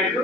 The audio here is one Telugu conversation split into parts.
నాయక్.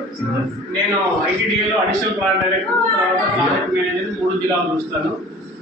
నేను ఐటీడీఏలో అడిషనల్ ప్రాజెక్ట్ డైరెక్టర్, తర్వాత ప్రాజెక్ట్ మేనేజర్ 3 జిల్లాలు చూస్తాను.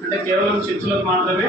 అంటే కేవలం చర్చలకు మాత్రమే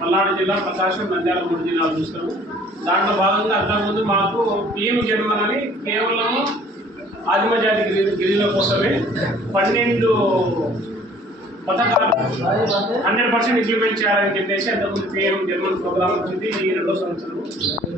పల్నాడు జిల్లా, ప్రకాశం, నంద్యాల 3 జిల్లాలు చూస్తాము. దాంట్లో భాగంగా అంతకుముందు మాకు PM జన్మన్ అని కేవలం ఆదిమజాతి గిరిజనుల కోసమే 12 పథకాలు 100% ఇంప్లిమెంట్ చేయాలని చెప్పేసి అంతకుముందు PM జన్మన్ ప్రోగ్రామ్ వచ్చింది. ఈ 2వ సంవత్సరం.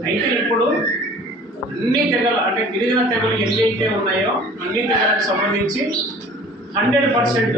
అయితే ఇప్పుడు అన్ని తెగలు, అంటే గిరిజన తెగలు ఎన్నైతే ఉన్నాయో అన్ని తెగలకు సంబంధించి 100%,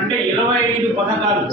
అంటే 25 పథకాలు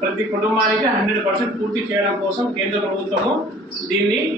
ప్రతి కుటుంబానికి 100% పూర్తి చేయడం కోసం కేంద్ర ప్రభుత్వము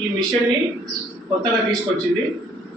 ఈ మిషన్ని కొత్తగా తీసుకొచ్చింది.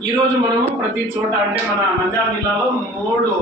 ఈరోజు మనము ప్రతి చోట, అంటే మన నంద్యాల జిల్లాలో 3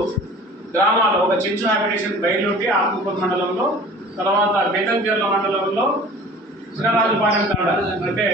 గ్రామాలు, ఒక చెంచు హ్యాబిటేషన్ బయలుటి ఆకుపూర్ మండలంలో, తర్వాత బేతంచెర్ల మండలంలో చిరరాజుపాలెం తాండా, అంటే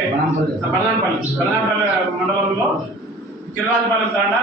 బనగానపల్లి మండలంలో చిరరాజుపాలెం తాండా